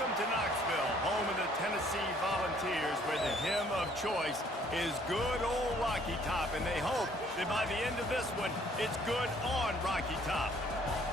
Welcome to Knoxville, home of the Tennessee Volunteers, where the hymn of choice is good old Rocky Top, and they hope that by the end of this one, it's good on Rocky Top.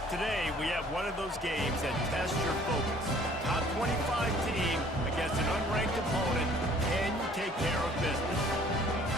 Today, we have one of those games that tests your focus. Top 25 team against an unranked opponent. Can you take care of business?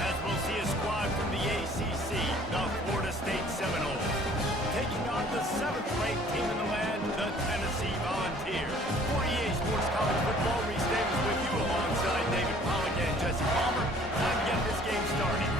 As we'll see a squad from the ACC, the Florida State Seminoles, taking on the 7th-ranked team in the land, the Tennessee Volunteers. For EA Sports College Football, Reese Davis with you alongside David Pollack and Jesse Palmer. Time to get this game started.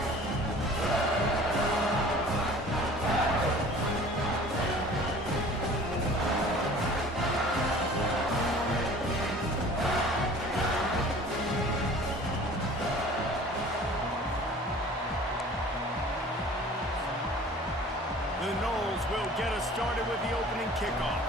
The Noles will get us started with the opening kickoff.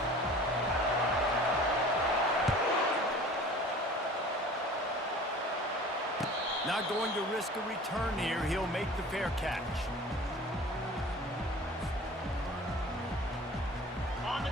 Not going to risk a return here. He'll make the fair catch.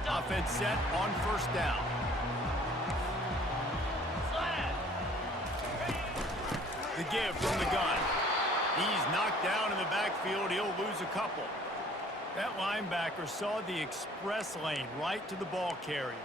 Offense set on first down. The give from the gun. He's knocked down in the backfield. He'll lose a couple. That linebacker saw the express lane right to the ball carrier.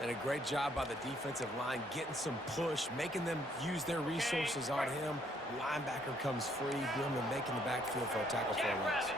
And a great job by the defensive line, getting some push, making them use their resources on him. Linebacker comes free, boom, and making the backfield for a tackle for a loss.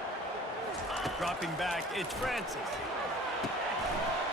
Dropping back, it's Francis.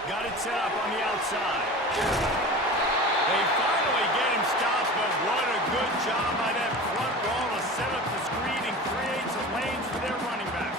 Got it set up on the outside. They finally get him stopped, but what a good job by that front ball to set up the screen and create some lanes for their running back.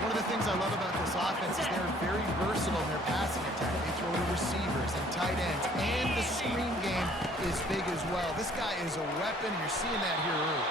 One of the things I love about this offense is they're very versatile in their passing attack. They throw to receivers and tight ends, and the screen game is big as well. This guy is a weapon, and you're seeing that here early.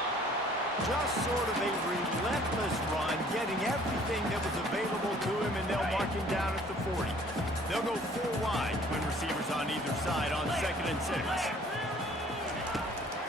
Just sort of a relentless run, getting everything that was available to him, and they'll mark him down at the 40. They'll go full wide, twin receivers on either side on 2nd and 6.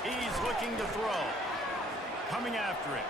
He's looking to throw. Coming after it.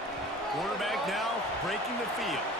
Quarterback now breaking the field.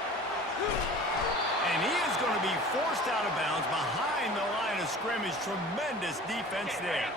And he is going to be forced out of bounds behind the line of scrimmage. Tremendous defense there.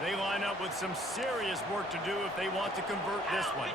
They line up with some serious work to do if they want to convert this one.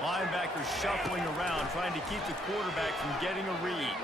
Linebackers shuffling around, trying to keep the quarterback from getting a read.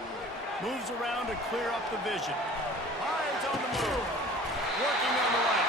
Moves around to clear up the vision. Hines on the move. Working on the right.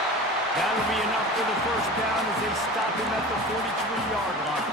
That'll be enough for the first down as they stop him at the 43-yard line.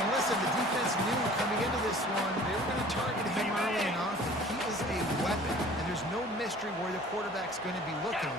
And listen, the defense knew coming into this one, they were going to target him early and often. He is a weapon, and there's no mystery where the quarterback's going to be looking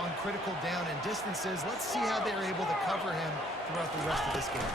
on critical down and distances. Let's see how they're able to cover him throughout the rest of this game.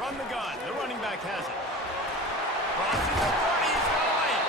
From the gun, the running back has it. Crosses the 30, he's going.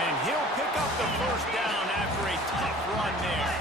And he'll pick up the first down after a tough run there.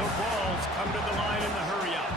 The balls come to the line in the hurry-up.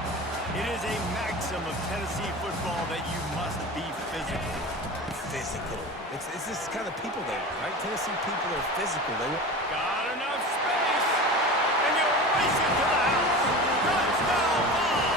It is a maxim of Tennessee football that you must be physical. Physical. It's this kind of people there, right? Tennessee people are physical. They got enough space. And you'll race it to the house. Touchdown ball.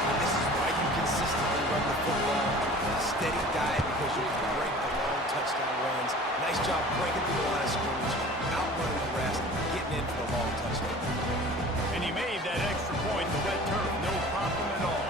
And this is why you consistently run the football. A steady diet because you can break the long touchdown runs. Nice job breaking through the line of scrimmage, outrunning the rest, getting in for the long touchdown. And he made that extra point, the wet turf, no problem at all.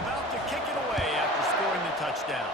About to kick it away after scoring the touchdown.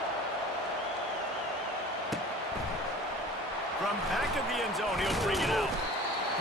From back of the end zone, he'll bring it out.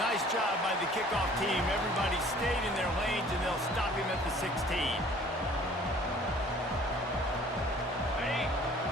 Nice job by the kickoff team. Everybody stayed in their lanes, and they'll stop him at the 16.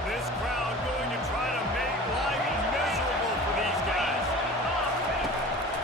This crowd going to try to make life miserable for these guys.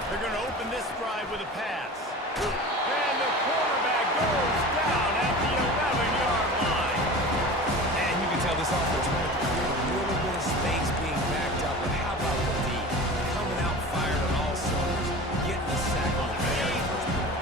They're going to open this drive with a pass. And the quarterback goes down at the 11-yard line. And you can tell this offense wanted to create a little bit of space being backed up. And how about the D? Coming out fired on all cylinders, getting the sack on the very first play.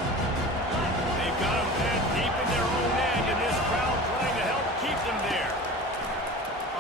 They've got them pinned deep in their own end, and this crowd trying to help keep them there.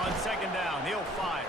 On 2nd down, he'll fire.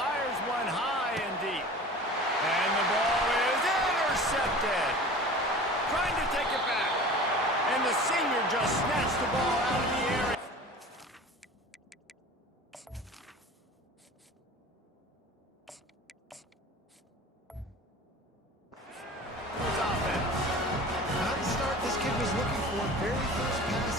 Fires one high and deep. And the ball is intercepted. Trying to take it back. And the senior just snatched the ball out of the air.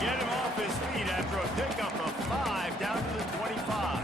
Get him off his feet after a pickup of 5 down to the 25.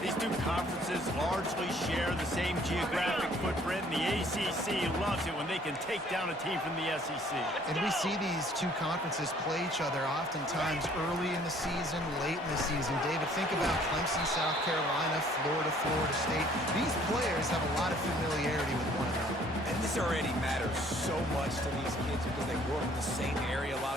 These two conferences largely share the same geographic footprint, and the ACC loves it when they can take down a team from the SEC. And we see these two conferences play each other oftentimes early in the season, late in the season. David, think about Clemson, South Carolina, Florida, Florida State. These players have a lot of familiarity with one another. And this already matters so much to these kids because they grew up in the same area a lot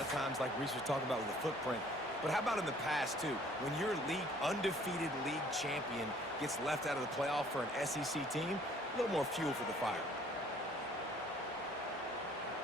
of times, like Reese was talking about with the footprint. But how about in the past, too? When your undefeated league champion gets left out of the playoff for an SEC team, a little more fuel for the fire.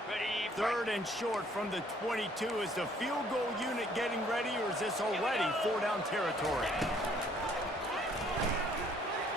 Ready, third and short from the 22. Is the field goal unit getting ready, or is this already 4-down territory?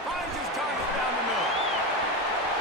Finds his target down the middle.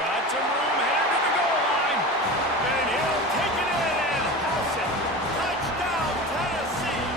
Got some room, headed to the goal line. And he'll take it in and house it. Touchdown, Tennessee.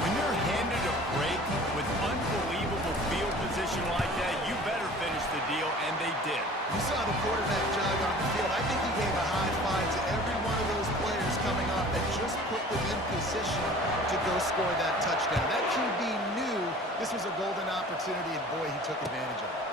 When you're handed a break with unbelievable field position like that, you better finish the deal, and they did. You saw the quarterback jog on the field. I think he gave a high five to every one of those players coming off that just put them in position to go score that touchdown. That QB knew this was a golden opportunity, and boy, he took advantage of it.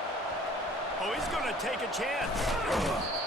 Oh, he's going to take a chance.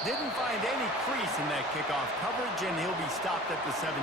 Didn't find any crease in that kickoff coverage, and he'll be stopped at the 17.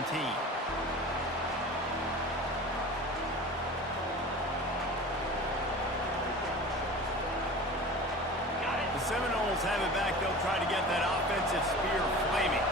The Seminoles have it back. They'll try to get that offensive spear flaming.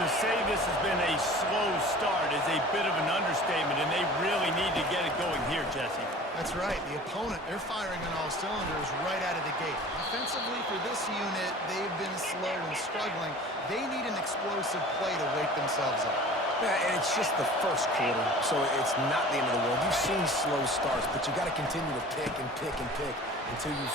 To say this has been a slow start is a bit of an understatement, and they really need to get it going here, Jesse. That's right. The opponent, they're firing on all cylinders right out of the gate. Offensively, for this unit, they've been slow and struggling. They need an explosive play to wake themselves up. Yeah, and it's just the first quarter, so it's not the end of the world. You've seen slow starts, but you got to continue to pick and pick and pick until you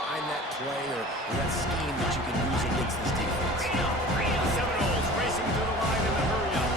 find that play or that scheme that you can use against this defense. The Seminoles racing to the line in the hurry-up.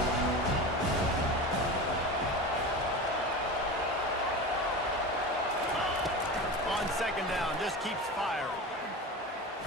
On second down, just keeps firing.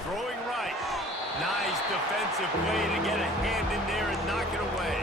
Throwing right. Nice defensive play to get a hand in there and knock it away.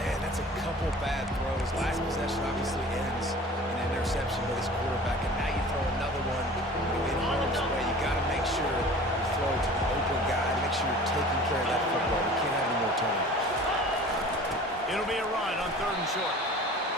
Man, that's a couple bad throws. Last possession obviously ends in an interception by this quarterback, and now you throw another one in harm's way. You got to make sure you throw to the open guy. Make sure you're taking care of that football. You can't have any more turnovers. It'll be a run on third and short.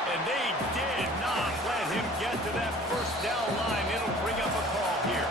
And they did not let him get to that first down line. It'll bring up a call here.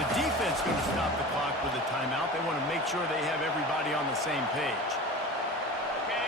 The defense going to stop the clock with a timeout. They want to make sure they have everybody on the same page.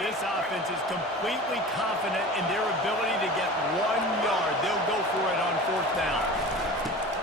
This offense is completely confident in their ability to get 1 yard. They'll go for it on fourth down.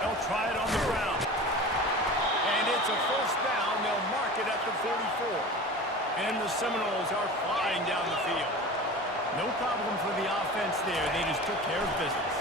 They'll try it on the ground. And it's a first down. They'll mark it at the 44. And the Seminoles are flying down the field. No problem for the offense there. They just took care of business.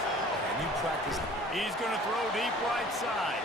And you practice. He's going to throw deep right side.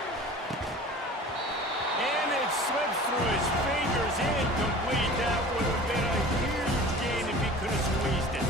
And it slips through his fingers. Incomplete. That would have been a huge gain if he could have squeezed it.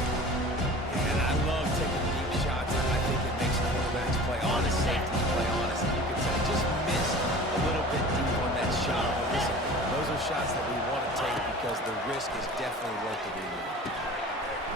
And I love taking deep shots. I think it makes quarterbacks play honest, safeties play honest. And you can tell just missed a little bit deep on that shot. But listen, those are shots that we want to take because the risk is definitely worth the deal.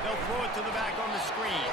They'll throw it to the back on the screen.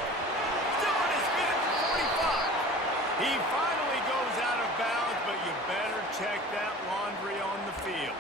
Still on his feet at the 45. He finally goes out of bounds, but you better check that laundry on the field.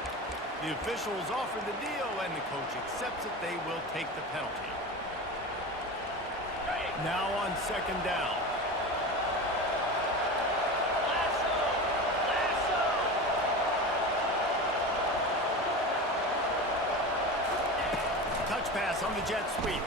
The officials offer the deal, and the coach accepts it. They will take the penalty. Now on second down. Touch pass on the jet sweep.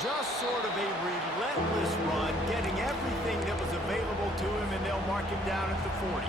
Just sort of a relentless run, getting everything that was available to him, and they'll mark him down at the 40.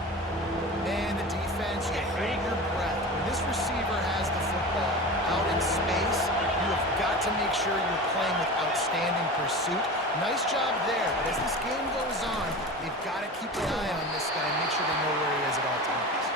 And the defense, you hold your breath. When this receiver has the football out in space, you have got to make sure you're playing with outstanding pursuit. Nice job there, but as this game goes on, they've got to keep an eye on this guy and make sure they know where he is at all times.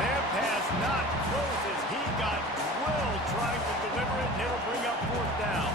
Their pass not close as he got drilled trying to deliver it, and it'll bring up fourth down.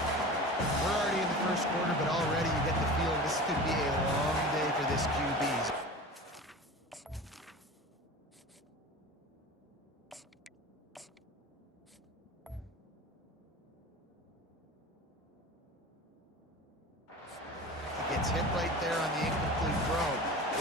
We're already in the first quarter, but already you get the feeling this could be a long day for this QB.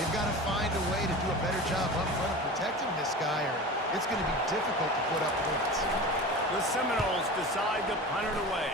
They've got to find a way to do a better job up front of protecting this guy, or it's going to be difficult to put up points. The Seminoles decide to punt it away.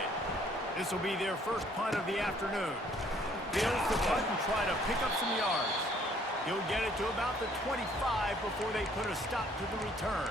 This will be their first punt of the afternoon. Fields the punt and try to pick up some yards. He'll get it to about the 25 before they put a stop to the return.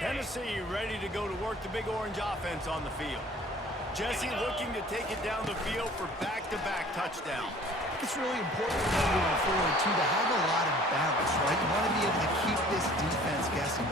Tennessee ready to go to work the Big Orange offense on the field. Jesse looking to take it down the field for back-to-back touchdowns. It's really important for them moving forward, too, to have a lot of balance, right? You want to be able to keep this defense guessing.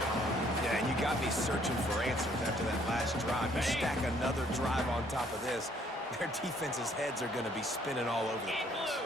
Yeah, and you got me searching for answers after that last drive. You stack another drive on top of this, their defense's heads are going to be spinning all over the place.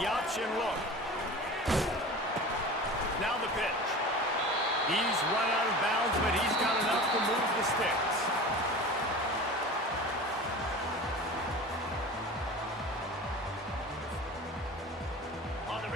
The option look. Now the pitch. He's run out of bounds, but he's got enough to move the sticks.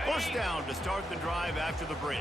First down to start the drive after the break.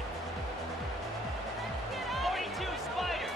42 Spider.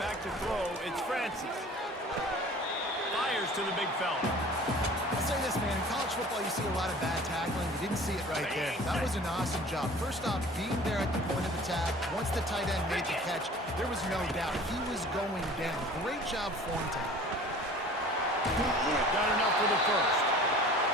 Back to throw, it's Francis. Fires to the big fella. I'll say this, man. In college football, you see a lot of bad tackling. You didn't see it right there. That was an awesome job. First off, being there at the point of attack. Once the tight end made the catch, there was no doubt he was going down. Great job for him, Tom. Got enough for the first.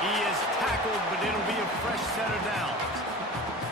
He is tackled, but it'll be a fresh set of downs.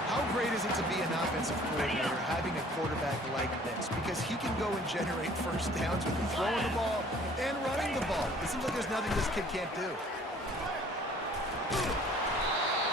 How great is it to be an offensive coordinator having a quarterback like this? Because he can go and generate first downs with throwing the ball and running the ball. It seems like there's nothing this kid can't do.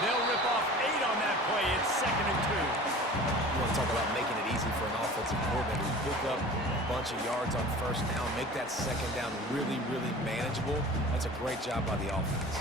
They'll rip off 8 on that play. It's 2nd and 2. You want to talk about making it easy for an offensive coordinator. You pick up a bunch of yards on first down, make that second down really, really manageable. That's a great job by the offense.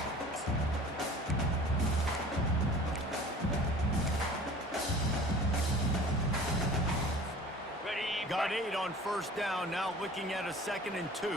Got 8 on first down, now looking at a 2nd and 2.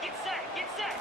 Get set, get set.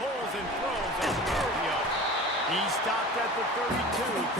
Pulls and throws as an RPO. He stopped at the 32,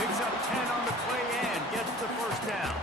picks up 10 on the play and gets the first down.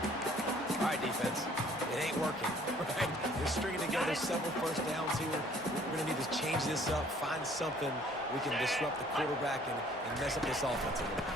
All right, defense. It ain't working, right? They're stringing together several first downs here. We're going to need to change this up, find something we can disrupt the quarterback and mess up this offense a little bit.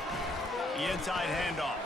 The inside handoff.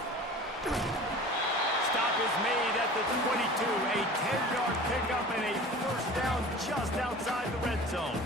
Stop is made at the 22. A 10-yard pickup and a first down just outside the red zone.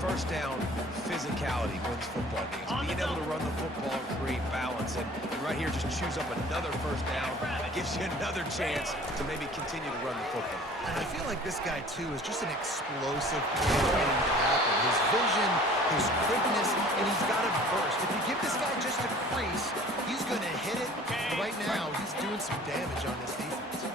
First down, physicality wins football games. Being able to run the football and create balance. And right here, just choose up another first down. Gives you another chance to maybe continue to run the football. And I feel like this guy, too, is just an explosive player waiting to happen. His vision, his quickness, and he's got a burst. If you give this guy just a crease, he's going to hit it. But right now, he's doing some damage on this defense.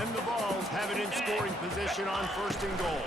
And the Vols have it in scoring position on 1st and goal.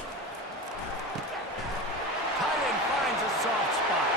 Tight end finds a soft spot.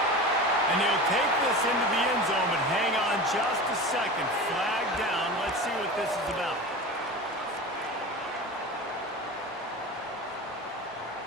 And he'll take this into the end zone, but hang on just a second. Flag down. Let's see what this is about.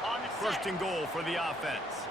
On the 1st and goal for the offense.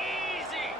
Easy.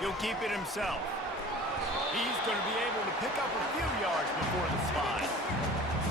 He'll keep it himself. He's going to be able to pick up a few yards before the slide.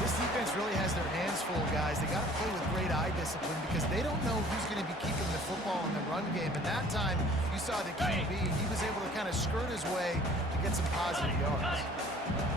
This defense really has their hands full, guys. They got to play with great eye discipline because they don't know who's going to be keeping the football in the run game. And that time, you saw the QB. He was able to kind of skirt his way to get some positive yards.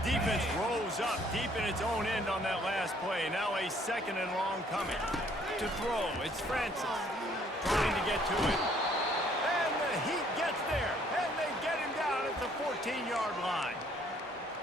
Defense rose up deep in its own end on that last play. Now a 2nd and long coming. To throw, it's Francis trying to get to it. And the Heat gets there. And they get him down at the 14-yard line.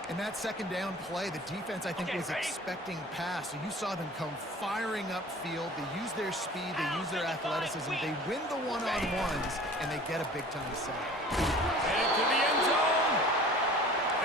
In that 2nd down play, the defense, I think, was expecting pass. So you saw them come firing upfield. They use their speed. They use their athleticism. They win the one-on-ones, and they get a big-time sack. Headed to the end zone.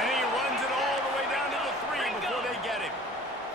And he runs it all the way down to the 3 before they get him.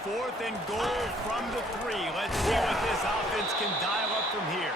4th and goal from the 3. Let's see what this offense can dial up from here.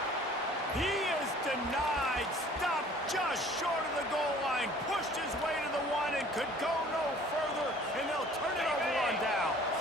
He is denied. Stopped just short of the goal line. Pushed his way to the 1 and could go no further. And they'll turn it over on downs.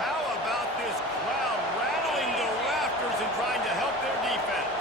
How about this crowd rattling the rafters and trying to help their defense?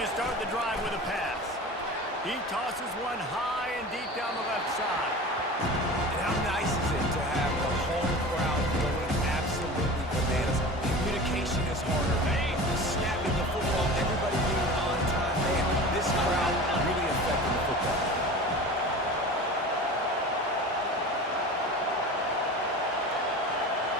to start the drive with a pass. He tosses one high and deep down the left side. And how nice is it to have the whole crowd going absolutely bananas? Communication is harder. Just snapping the football, everybody being on time. Man, this crowd really affecting the football.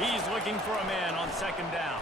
He's looking for a man on second down.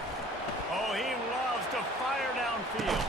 Oh, he loves to fire downfield.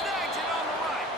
Snags it on the right.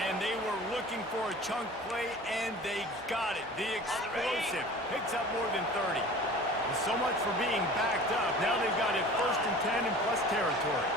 And they were looking for a chunk play, and they got it. The explosive picks up more than 30. And so much for being backed up. Now they've got it 1st and 10 in plus territory.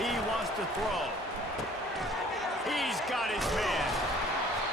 He wants to throw. He's got his man.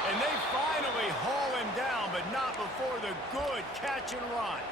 And they finally haul him down, but not before the good catch and run.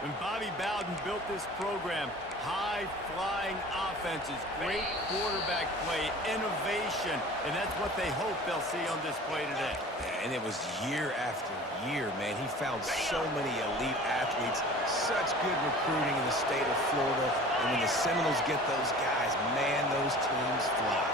When Bobby Bowden built this program, high-flying offenses, great quarterback play, innovation, and that's what they hope they'll see on display today. And it was year after year, man. He found so many elite athletes, such good recruiting in the state of Florida. And when the Seminoles get those guys, man, those teams fly.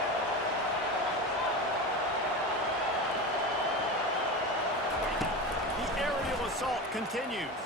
The aerial assault continues.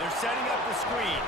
They're setting up the screen.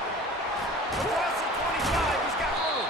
Across the 25, he's got room.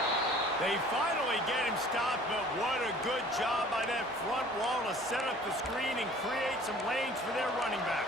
They finally get him stopped, but what a good job by that front wall to set up the screen and create some lanes for their running back.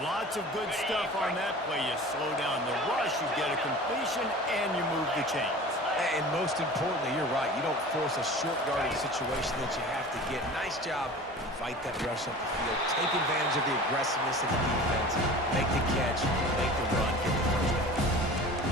Lots of good stuff on that play. You slow down the rush, you get a completion, and you move the chains. And most importantly, you're right. You don't force a short yardage situation that you have to get. Nice job. Fight that rush up the field. Take advantage of the aggressiveness of the defense. Make the catch. Make the run. Get the first down.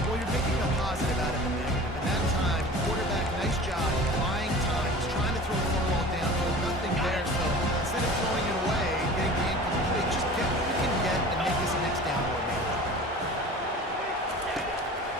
Well, you're making a positive out of the negative. And that time, quarterback, nice job, buying time. He's trying to throw the football downfield, nothing there. So instead of throwing it away, getting the incomplete, just get what you can get and make this next down more manageable.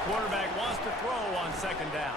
Quarterback wants to throw on second down.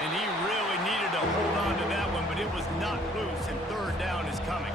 And he really needed to hold on to that one, but it was not loose, and third down is coming.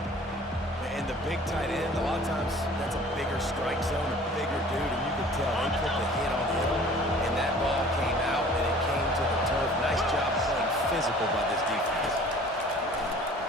And the big tight end, a lot of times that's a bigger strike zone, a bigger dude, and you can tell they put the hit on him, and that ball came out, and it came to the turf. Nice job playing physical by this defense.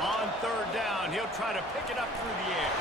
On third down, he'll try to pick it up through the air.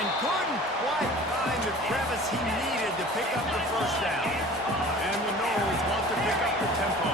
And couldn't quite find the crevice he needed to pick up the first down. And the Noles want to pick up the tempo.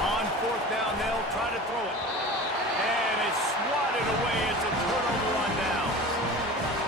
On fourth down, they'll try to throw it. And it's swatted away. It's a turnover on downs.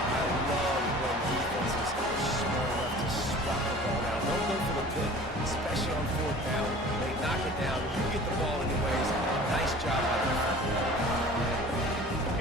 I love when defenses are smart enough to swat the ball down. Don't go for the pick, especially on fourth down. They knock it down. You get the ball anyways. Nice job by the defender.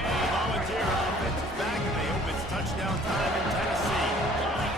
Volunteer offense is back, and they hope it's touchdown time in Tennessee.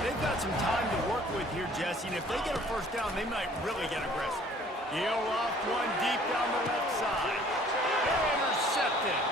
They've got some time to work with here, Jesse, and if they get a first down, they might really get aggressive. He'll off one deep down the left side. Intercepted.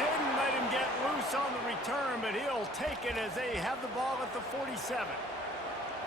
Didn't let him get loose on the return, but he'll take it as they have the ball at the 47.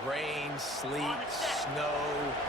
Rain, sleet, snow,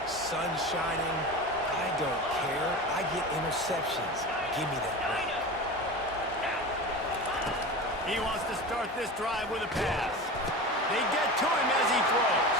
sun shining. I don't care. I get interceptions. Give me that rock. He wants to start this drive with a pass. They get to him as he throws.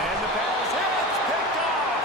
And the pass hits, picked off.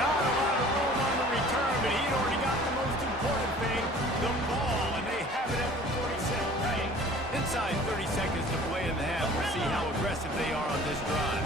Not a lot of room on the return, but he'd already got the most important thing, the ball, and they have it at the 46. Inside 30 seconds to play in the half. We'll see how aggressive they are on this drive.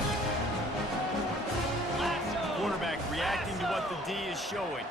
Quarterback reacting to what the D is showing.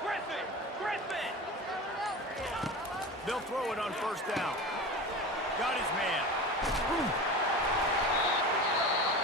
Griffin! They'll throw it on first down. Got his man.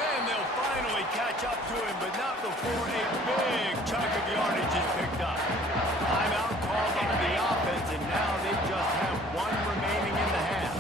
And they'll finally catch up to him, but not before a big chunk of yardage is picked up. Timeout called on the offense, and now they just have one remaining in the half.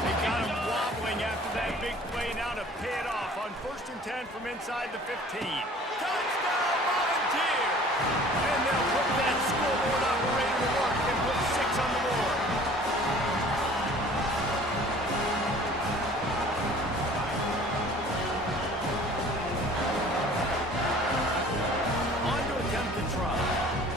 They got him wobbling after that big play, now to pay it off on 1st and 10 from inside the 15. Touchdown, Volunteers! And they'll put that scoreboard operator to work and put 6 on the board.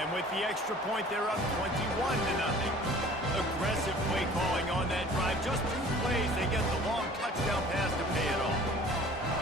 And with the extra point, they're up 21-0. Aggressive play calling on that drive. Just 2 plays, they get the long touchdown pass to pay it off.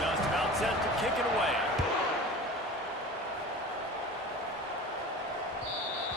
Just about set to kick it away.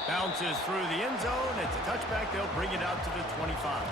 Bounces through the end zone. It's a touchback. They'll bring it out to the 25.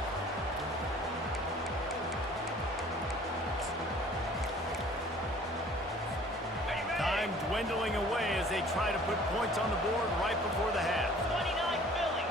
Time dwindling away as they try to put points on the board right before the half. 29 Philly.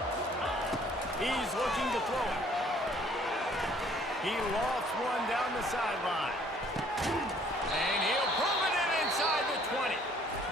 He's looking to throw it. He lofts one down the sideline. And he'll pull it in inside the 20.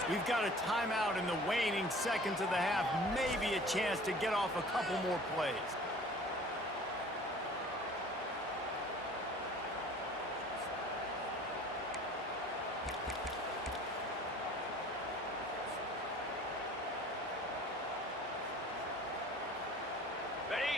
We've got a timeout in the waning seconds of the half. Maybe a chance to get off a couple more plays.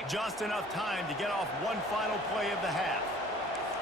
Just enough time to get off one final play of the half.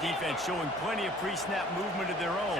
Defense showing plenty of pre-snap movement of their own.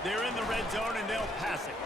They're in the red zone and they'll pass it.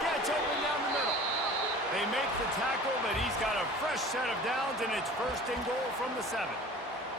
Gets open down the middle. They make the tackle, but he's got a fresh set of downs, and it's 1st and goal from the 7.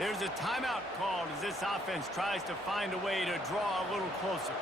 There's a timeout called as this offense tries to find a way to draw a little closer.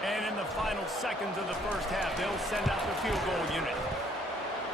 And in the final seconds of the first half, they'll send out the field goal unit.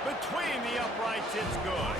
Between the uprights, it's good.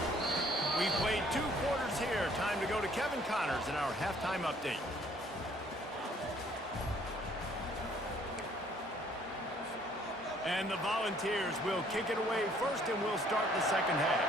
We played 2 quarters here. Time to go to Kevin Connors in our halftime update. And the Volunteers will kick it away first, and we'll start the second half.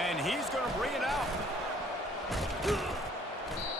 And he's going to bring it out.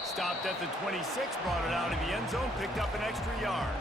Stopped at the 26, brought it out of the end zone, picked up an extra yard.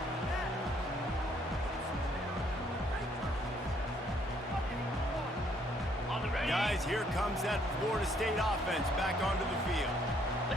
Guys, here comes that Florida State offense back onto the field.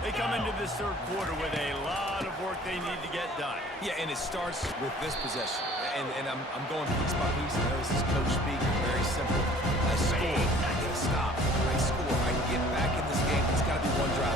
They come into this 3rd quarter with a lot of work they need to get done. Yeah, and it starts with this possession. And I'm going piece by piece. I know this is coach speak. Very simple. I score. I get a stop. I score. I can get back in this game. It's got to be one drive.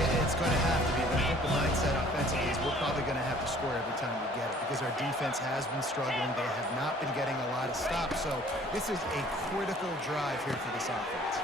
It's going to have to be. But I think the mindset offensively is we're probably going to have to score every time we get it because our defense has been struggling. They have not been getting a lot of stops. So this is a critical drive here for this offense.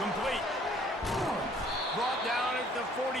Complete. Brought down at the 45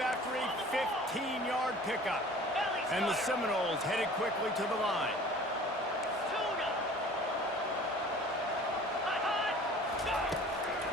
after a 15-yard pickup. And the Seminoles headed quickly to the line.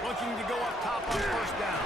Looking to go up top on 1st down.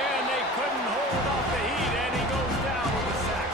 And they couldn't hold off the heat, and he goes down with a sack.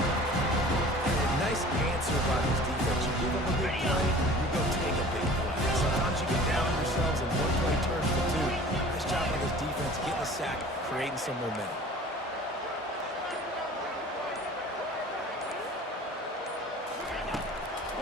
Nice answer by this defense. You give them a big play, you go take a big play. Sometimes you get down on yourselves and one play turns to 2. Nice job by this defense getting a sack, creating some momentum.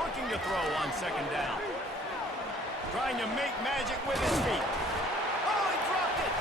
Looking to throw on 2nd down. Trying to make magic with his feet. Oh, he dropped it!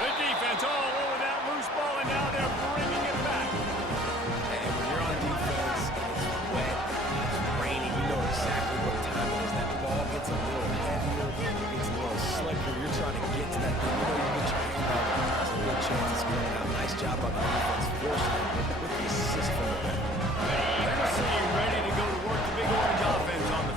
The defense all over that loose ball, and now they're bringing it back. And when you're on defense, it's wet, it's raining, you know exactly what time it is. That ball gets a little heavier, it gets a little slicker. You're trying to get to that thing. You know you get your hand on it. There's a good chance it's going out. Nice job by the defense, forcing it with the assist from the back. Tennessee ready to go to work the Big Orange offense on the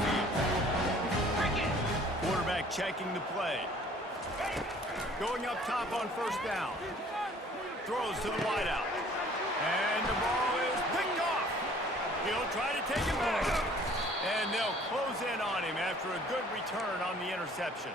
field. Quarterback checking the play. Going up top on 1st down. Throws to the wideout. And the ball is picked off. He'll try to take it back. And they'll close in on him after a good return on the interception.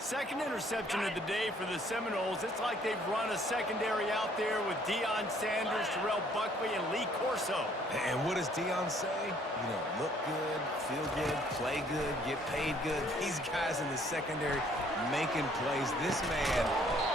2nd interception of the day for the Seminoles. It's like they've run a secondary out there with Deion Sanders, Terrell Buckley, and Lee Corso. And what does Deion say? You know, look good, feel good, play good, get paid good. These guys in the secondary making plays. This man.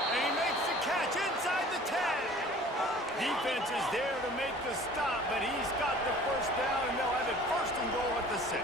And he makes the catch inside the 10. Defense is there to make the stop, but he's got the 1st down, and they'll have it 1st and goal at the 6.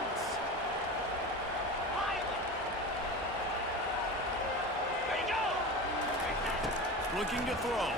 Looking to throw.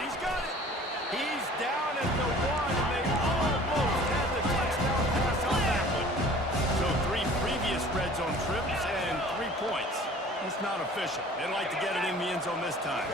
He's got it. He's down at the 1, and they almost had the touchdown pass on that one. So 3 previous red zone trips and 3 points. That's not official. They'd like to get it in the end zone this time.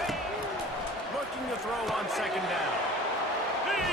Looking to throw on 2nd down. He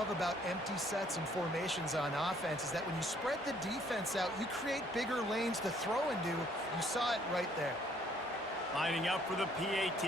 love about empty sets and formations on offense is that when you spread the defense out, you create bigger lanes to throw into. You saw it right there. Lining up for the PAT.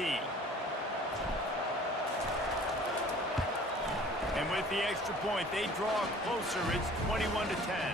And with the extra point, they draw closer. It's 21-10.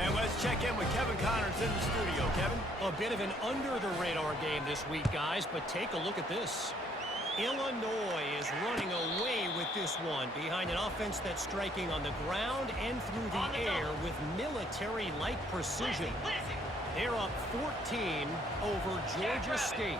And let's check in with Kevin Connors in the studio. Kevin? A bit of an under-the-radar game this week, guys, but take a look at this. Illinois is running away with this one behind an offense that's striking on the ground and through the air with military-like precision. They're up 14 over Georgia State.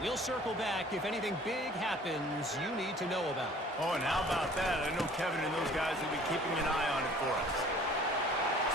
We'll circle back if anything big happens you need to know about. Oh, and how about that? I know Kevin and those guys will be keeping an eye on it for us.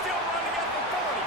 Still running at the 40.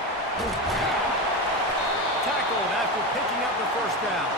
Tackled after picking up the first down.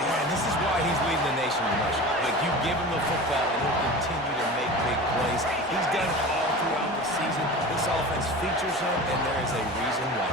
Yeah, and this is why he's leading the nation in rushing. Like, you give him the football, and he'll continue to make big plays. He's done it all throughout the season. This offense features him, and there is a reason why.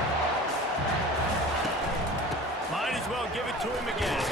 Might as well give it to him again.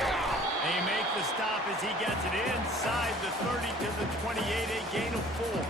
They make the stop as he gets it inside the 30 to the 28, a gain of 4.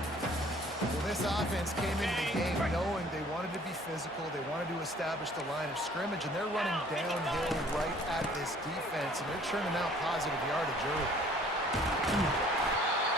Well, this offense came into the game knowing they wanted to be physical. They wanted to establish the line of scrimmage, and they're running downhill right at this defense, and they're churning out positive yardage early.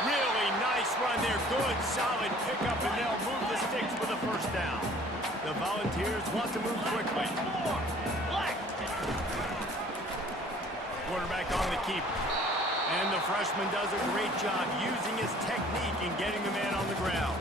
Really nice run there. Good, solid pickup, and they'll move the sticks for the first down. The Volunteers want to move quickly. Quarterback on the keep. And the freshman does a great job using his technique and getting the man on the ground.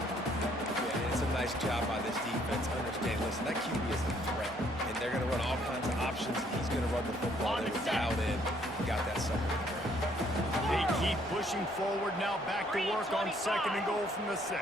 Yeah, it's a nice job by this defense. Understand, listen, that QB is a threat, and they're going to run all kinds of options. He's going to run the football. They were dialed in. Got that sucker in the ground. They keep pushing forward now, back to work on 2nd and goal from the 6.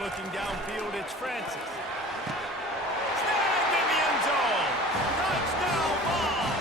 Looking downfield, it's Francis. Snagged in the end zone. Touchdown ball.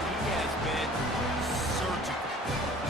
He has been surgical.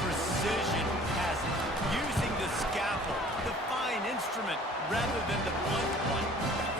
Precision passing. Using the scalpel, the fine instrument, rather than the blunt one.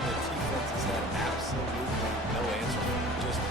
The defense has had absolutely no answer for him. Just,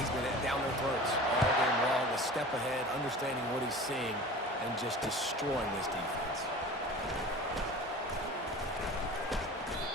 he's been down their throats all game long, a step ahead, understanding what he's seeing, and just destroying this defense.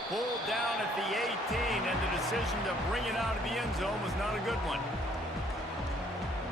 Pulled down at the 18, and the decision to bring it out of the end zone was not a good one.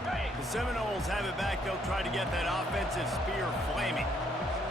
The Seminoles have it back. They'll try to get that offensive spear flaming.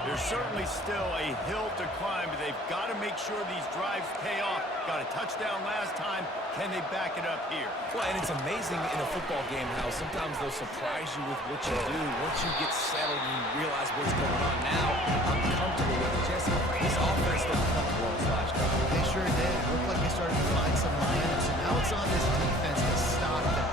There's certainly still a hill to climb, but they've got to make sure these drives pay off. Got a touchdown last time. Can they back it up here? Well, and it's amazing in a football game how sometimes they'll surprise you with what you do. Once you get settled and you realize what's going on now, I'm comfortable with it. Jesse, this offense looked comfortable on this last drive. They sure did. It looked like they started to find some momentum. So now it's on this defense to stop that,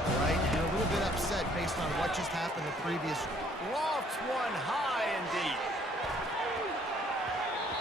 right? They're a little bit upset based on what just happened the previous. Lofts one high indeed.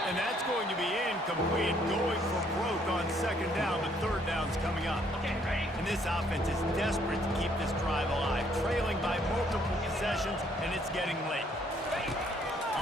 And that's going to be incomplete, going for broke on 2nd down, but 3rd down's coming up. And this offense is desperate to keep this drive alive, trailing by multiple possessions, and it's getting late.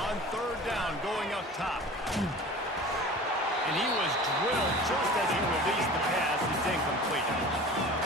On 3rd down, going up top. And he was drilled just as he released the pass. It's incomplete.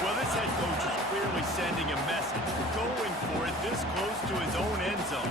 Well, this head coach is clearly sending a message, going for it this close to his own end zone.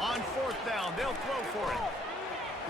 On 4th down, they'll throw for it.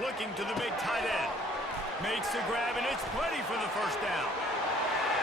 Looking to the big tight end. Makes the grab, and it's plenty for the first down.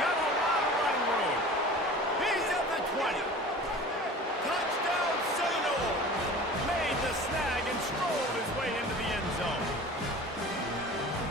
Got a lot of running room. He's at the 20. Touchdown Seminoles. Made the snag and strolled his way into the end zone.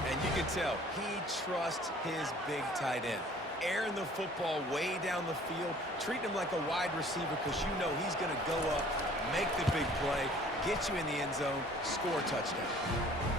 And you can tell he trusts his big tight end. Airing the football way down the field, treating him like a wide receiver because you know he's going to go up, make the big play, get you in the end zone, score a touchdown.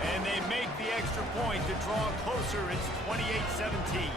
And they make the extra point to draw closer. It's 28-17.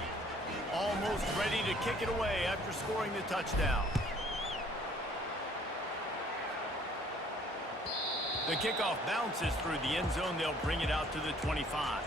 Almost ready to kick it away after scoring the touchdown. The kickoff bounces through the end zone. They'll bring it out to the 25.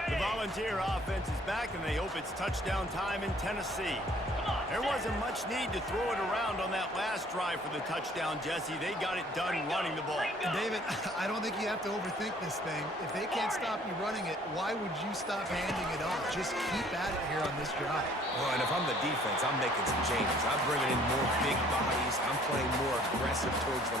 The Volunteer offense is back, and they hope it's touchdown time in Tennessee. Come on. There wasn't much need to throw it around on that last drive for the touchdown, Jesse. They got it done running the ball. And David, I don't think you have to overthink this thing. If they can't stop you running it, why would you stop handing it off? Just keep at it here on this drive. Well, and if I'm the defense, I'm making some changes. I'm bringing in more big bodies. I'm playing more aggressive towards the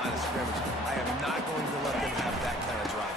line of scrimmage. I am not going to let them have that kind of drive.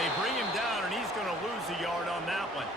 They bring him down, and he's going to lose a yard on that one.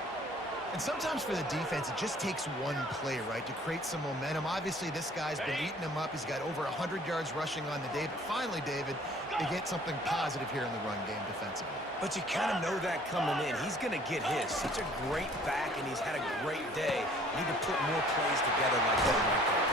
And sometimes for the defense, it just takes one play, right, to create some momentum. Obviously, this guy's been eating him up. He's got over 100 yards rushing on the day. But finally, David, they get something positive here in the run game defensively. But you kind of know that coming in. He's going to get his. Such a great back, and he's had a great day. Need to put more plays together like that right there.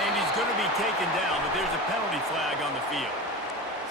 And he's going to be taken down, but there's a penalty flag on the field.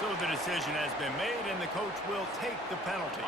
So the decision has been made, and the coach will take the penalty.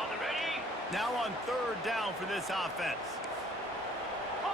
Now on third down for this offense.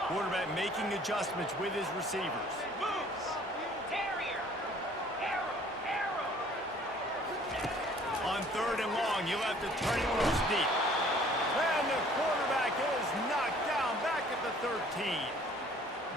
Quarterback making adjustments with his receivers. Moves. Terrier. Arrow. On third and long, you'll have to turn him loose deep. And the quarterback is knocked down back at the 13.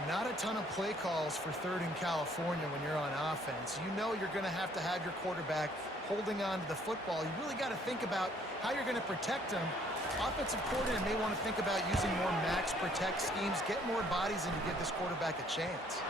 Not a ton of play calls for third in California when you're on offense. You know you're going to have your quarterback holding on to the football. You really got to think about how you're going to protect him. Offensive coordinator may want to think about using more max protect schemes, get more bodies, and to give this quarterback a chance.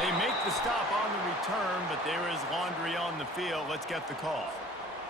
They make the stop on the return, but there is laundry on the field. Let's get the call.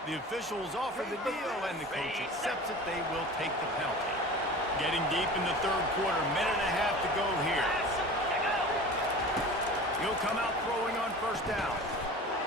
The officials offer the deal, and the coach accepts it. They will take the penalty. Getting deep in the third quarter, minute and a half to go here. He'll come out throwing on first down.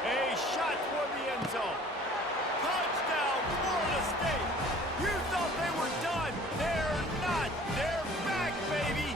A shot toward the end zone. Touchdown, Florida State. You thought they were done. They're not. They're back, baby.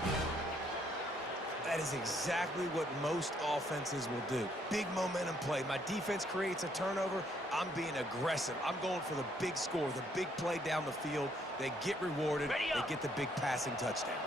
That is exactly what most offenses will do. Big momentum play. My defense creates a turnover. I'm being aggressive. I'm going for the big score, the big play down the field. They get rewarded. They get the big passing touchdown.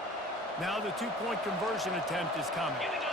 Now the two-point conversion attempt is coming. Here we go.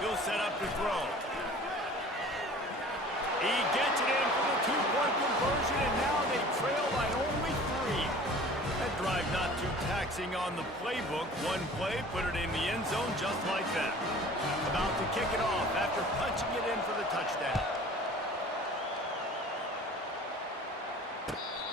He'll set up to throw. He gets it in for the two-point conversion, and now they trail by only 3. That drive not too taxing on the playbook. One play, put it in the end zone just like that. About to kick it off after punching it in for the touchdown.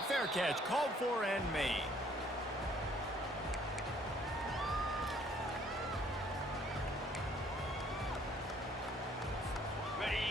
Fair catch called for and made.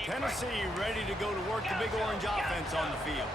Tennessee ready to go to work the big orange offense on the field.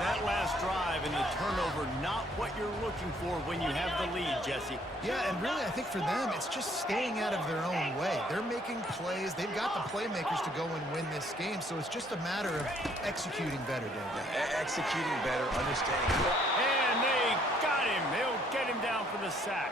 That last drive and the turnover, not what you're looking for when you have the lead, Jesse. Yeah, and really, I think for them, it's just staying out of their own way. They're making plays. They've got the playmakers to go and win this game, so it's just a matter of executing better, David. Executing better, understanding. And they got him. They'll get him down for the sack.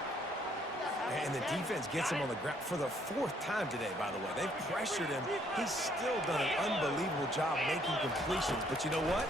And the defense gets him on the ground for the 4th time today, by the way. They've pressured him. He's still done an unbelievable job making completions. But you know what?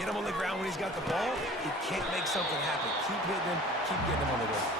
Get him on the ground when he's got the ball. He can't make something happen. Keep hitting him. Keep getting him on the ground.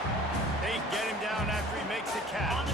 They get him down after he makes a catch.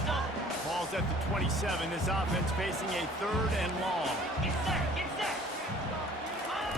Ball's at the 27. This offense facing a third and long. Get set.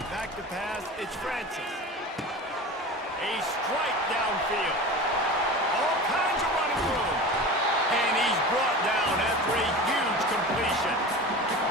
Back to pass. It's Francis. A strike downfield. All kinds of running room. And he's brought down after a huge completion.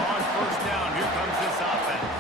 On first down, here comes this offense.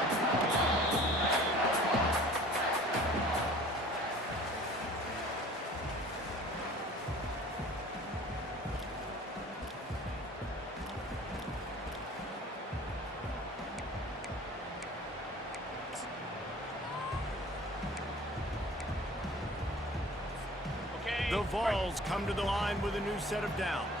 The Vols come to the line with a new set of downs.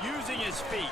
Using his feet.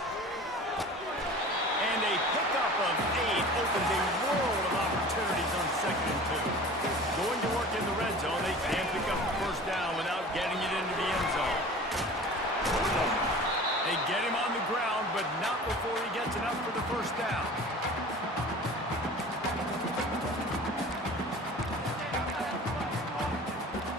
And a pickup of 8 opens a world of opportunities on 2nd and 2. Going to work in the red zone, they can't pick up the first down without getting it into the end zone. They get him on the ground, but not before he gets enough for the first down.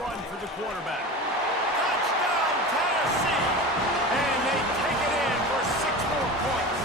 run for the quarterback. Touchdown, Tennessee! And they take it in for 6 more points.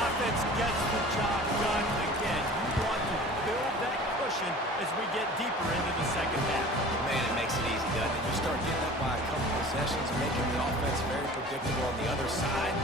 Offense gets the job done again. You want to build that cushion as we get deeper into the second half. Man, it makes it easy, doesn't it? You start getting up by a couple possessions, making the offense very predictable on the other side.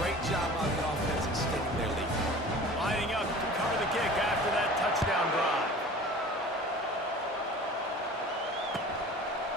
Great job on the offense extending their lead. Lining up to cover the kick after that touchdown drive.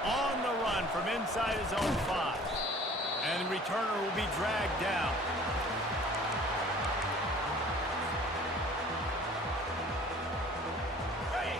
On the run from inside his own 5. And the returner will be dragged down.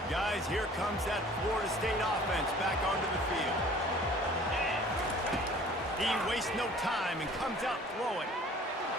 Guys, here comes that Florida State offense back onto the field. He wastes no time and comes out throwing.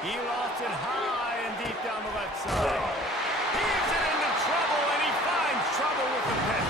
He lost it high and deep down the left side. Heaves it into trouble, and he finds trouble with the pick.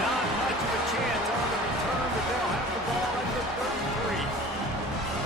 Not much of a chance on the return, but they'll have the ball at the 33.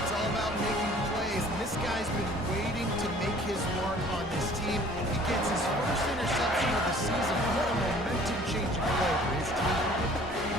It's all about making plays, and this guy's been waiting to make his mark on this team. He gets his first interception of the season. What a momentum-changing play for his team.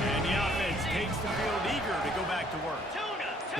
And the offense takes the field eager to go back to work.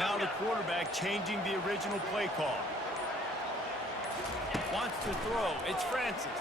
Now the quarterback changing the original play call. Wants to throw. It's Francis.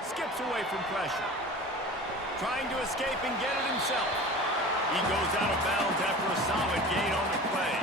Skips away from pressure. Trying to escape and get it himself. He goes out of bounds after a solid gain on the play.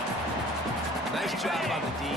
Nice job by the D.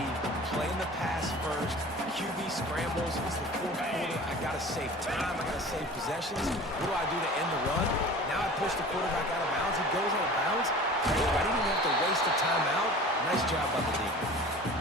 Playing the pass first. QB scrambles. It's the 4th quarter. I got to save time. I got to save possessions. What do I do to end the run? Now I push the quarterback out of bounds. He goes out of bounds. I didn't even have to waste a timeout. Nice job by the D.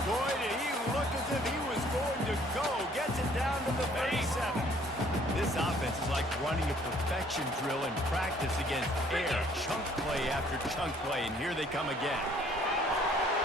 Boy, did he look as if he was going to go. Gets it down to the 37. This offense is like running a perfection drill in practice against air. Chunk play after chunk play, and here they come again.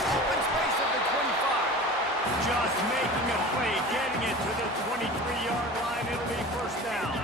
Open space at the 25. Just making a play, getting it to the 23-yard line. It'll be first down.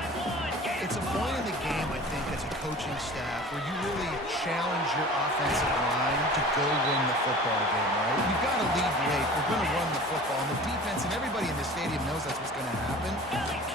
It's a point in the game, I think, as a coaching staff, where you really challenge your offensive line to go win the football game, right? You've got to lead late. We're going to run the football. And the defense and everybody in the stadium knows that's what's going to happen.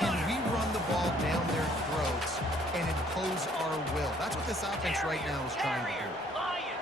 Can we run the ball down their throats and impose our will? That's what this offense right now is trying to do. Lion.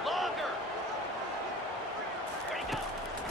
Longer. Ready, go.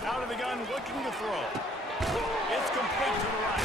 Out of the gun, looking to throw. It's complete to the right.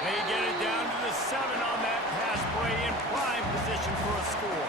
They get it down to the 7 on that pass play in prime position for a score.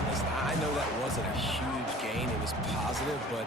And listen, I know that wasn't a huge gain. It was positive, but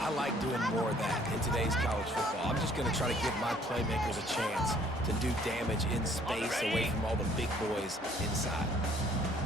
I like doing more of that in today's college football. I'm just going to try to give my playmakers a chance to do damage in space away from all the big boys inside.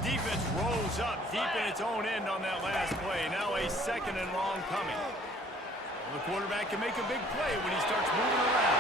Defense rolls up deep in its own end on that last play. Now a 2nd and long coming. The quarterback can make a big play when he starts moving around.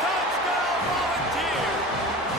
Touchdown, Volunteers!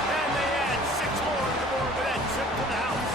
And they add 6 more to the board with that trip to the house.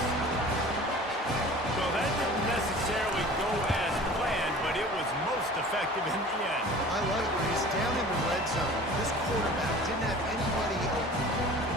Well, that didn't necessarily go as planned, but it was most effective in the end. I love it when he's down in the red zone. This quarterback didn't have anybody open.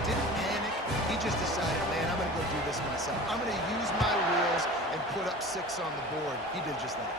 Didn't panic. He just decided, man, I'm going to go do this myself. I'm going to use my wheels and put up 6 on the board. He did just that.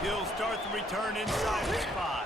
He'll start the return inside his 5.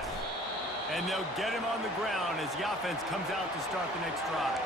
And they'll get him on the ground as the offense comes out to start the next drive.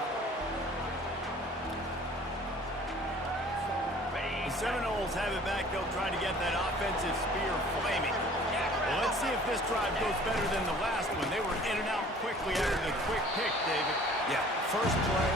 The Seminoles have it back. They'll try to get that offensive spear flaming. Well, let's see if this drive goes better than the last one. They were in and out quickly after the quick pick, David. Yeah, first play,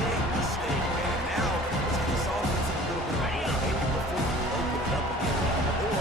big mistake, man. Now, let's get this offense in a little bit of order. Maybe before you open it up again. Or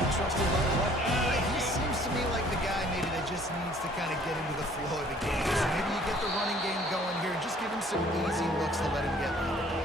you trust him right away. He seems to me like the guy maybe that just needs to kind of get into the flow of the game. So maybe you get the running game going here and just give him some easy looks to let him get rid of it.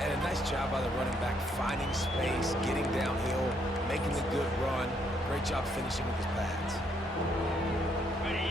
And a nice job by the running back, finding space, getting downhill, making the good run. Great job finishing with his pads.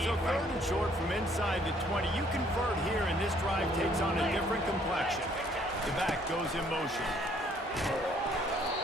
So 3rd and short from inside the 20. You convert here, and this drive takes on a different complexion. The back goes in motion.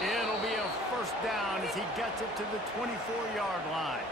It'll be a first down as he gets it to the 24-yard line.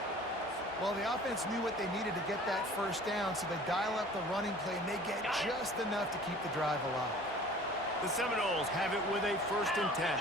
Well, the offense knew what they needed to get that first down, so they dial up the running play, and they get just enough to keep the drive alive. The Seminoles have it with a 1st and 10.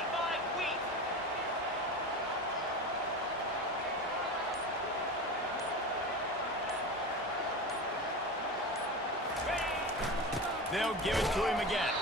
They'll give it to him again.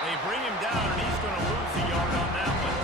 They bring him down, and he's going to lose a yard on that one.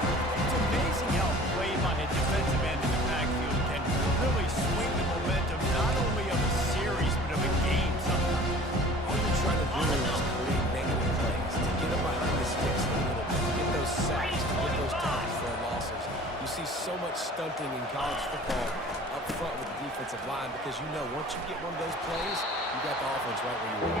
It's amazing how a play by a defensive end in the backfield can really swing the momentum not only of a series, but of a game sometimes. All you're trying to do is create negative plays, to get them behind the sticks a little bit, to get those sacks, to get those tackles for losses. You see so much stunting in college football up front with the defensive line because you know once you get one of those plays, you got the offense right where you want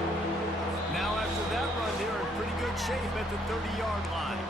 it. Now after that run, they're in pretty good shape at the 30-yard line.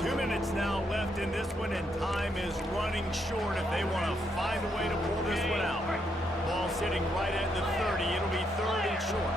2 minutes now left in this one, and time is running short if they want to find a way to pull this one out. Ball sitting right at the 30. It'll be 3rd and short.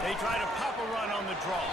They try to pop a run on the draw.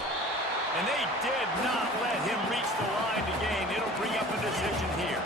And they did not let him reach the line to gain. It'll bring up a decision here.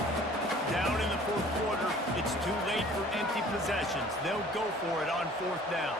Down in the 4th quarter, it's too late for empty possessions. They'll go for it on 4th down.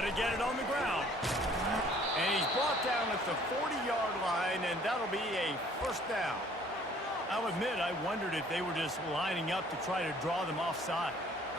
To get it on the ground. And he's brought down at the 40-yard line, and that'll be a 1st down. I'll admit, I wondered if they were just lining up to try to draw them offside.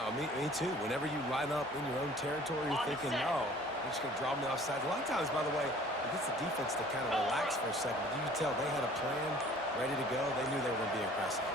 Oh, me too. Whenever you line up in your own territory, you're thinking, oh, they're just going to draw them offside. A lot of times, by the way, it gets the defense to kind of relax for a second. But you can tell they had a plan ready to go. They knew they were going to be aggressive.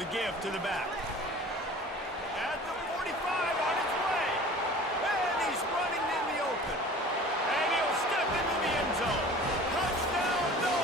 The give to the back. At the 45 on its way. And he's running in the open. And he'll step into the end zone. Touchdown, no!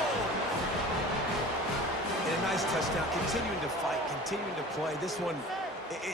And a nice touchdown. Continuing to fight, continuing to play. This one,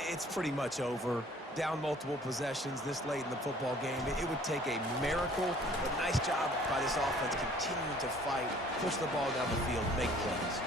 it's pretty much over. Down multiple possessions this late in the football game. It would take a miracle, but nice job by this offense continuing to fight, push the ball down the field, make plays.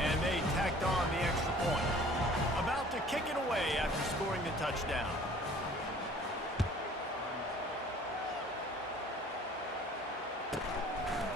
And they tacked on the extra point. About to kick it away after scoring the touchdown.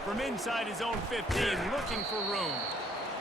From inside his own 15, looking for room.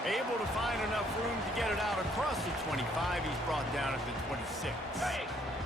Able to find enough room to get it out across the 25. He's brought down at the 26.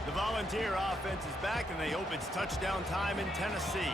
The Volunteer offense is back, and they hope it's touchdown time in Tennessee.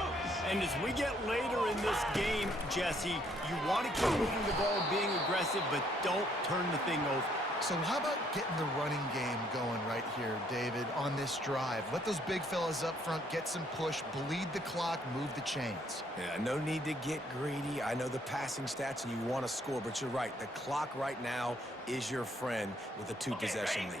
And as we get later in this game, Jesse, you want to keep moving the ball, being aggressive, but don't turn the thing over. So how about getting the running game going right here, David, on this drive? Let those big fellas up front get some push, bleed the clock, move the chains. Yeah, no need to get greedy. I know the passing stats and you want to score, but you're right. The clock right now is your friend with a two-possession lead.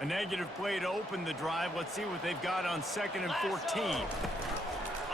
A negative play to open the drive. Let's see what they've got on 2nd and 14.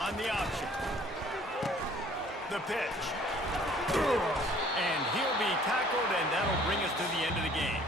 On the option. The pitch. And he'll be tackled, and that'll bring us to the end of the game.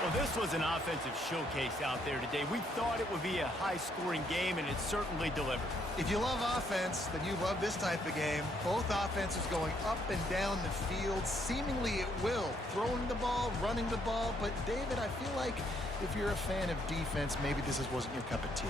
Well, this was an offensive showcase out there today. We thought it would be a high-scoring game, and it certainly delivered. If you love offense, then you love this type of game. Both offenses going up and down the field, seemingly at will. Throwing the ball, running the ball. But, David, I feel like if you're a fan of defense, maybe this wasn't your cup of tea.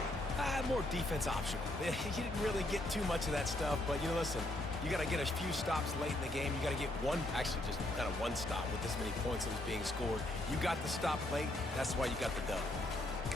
More defense optional. You didn't really get too much of that stuff, but, listen, you got to get a few stops late in the game. You got to get actually just kind of one stop with this many points that was being scored. You got the stop late. That's why you got the dub.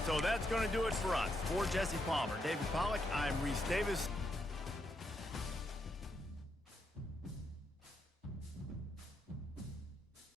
So that's going to do it for us. For Jesse Palmer, David Pollack, I'm Reese Davis.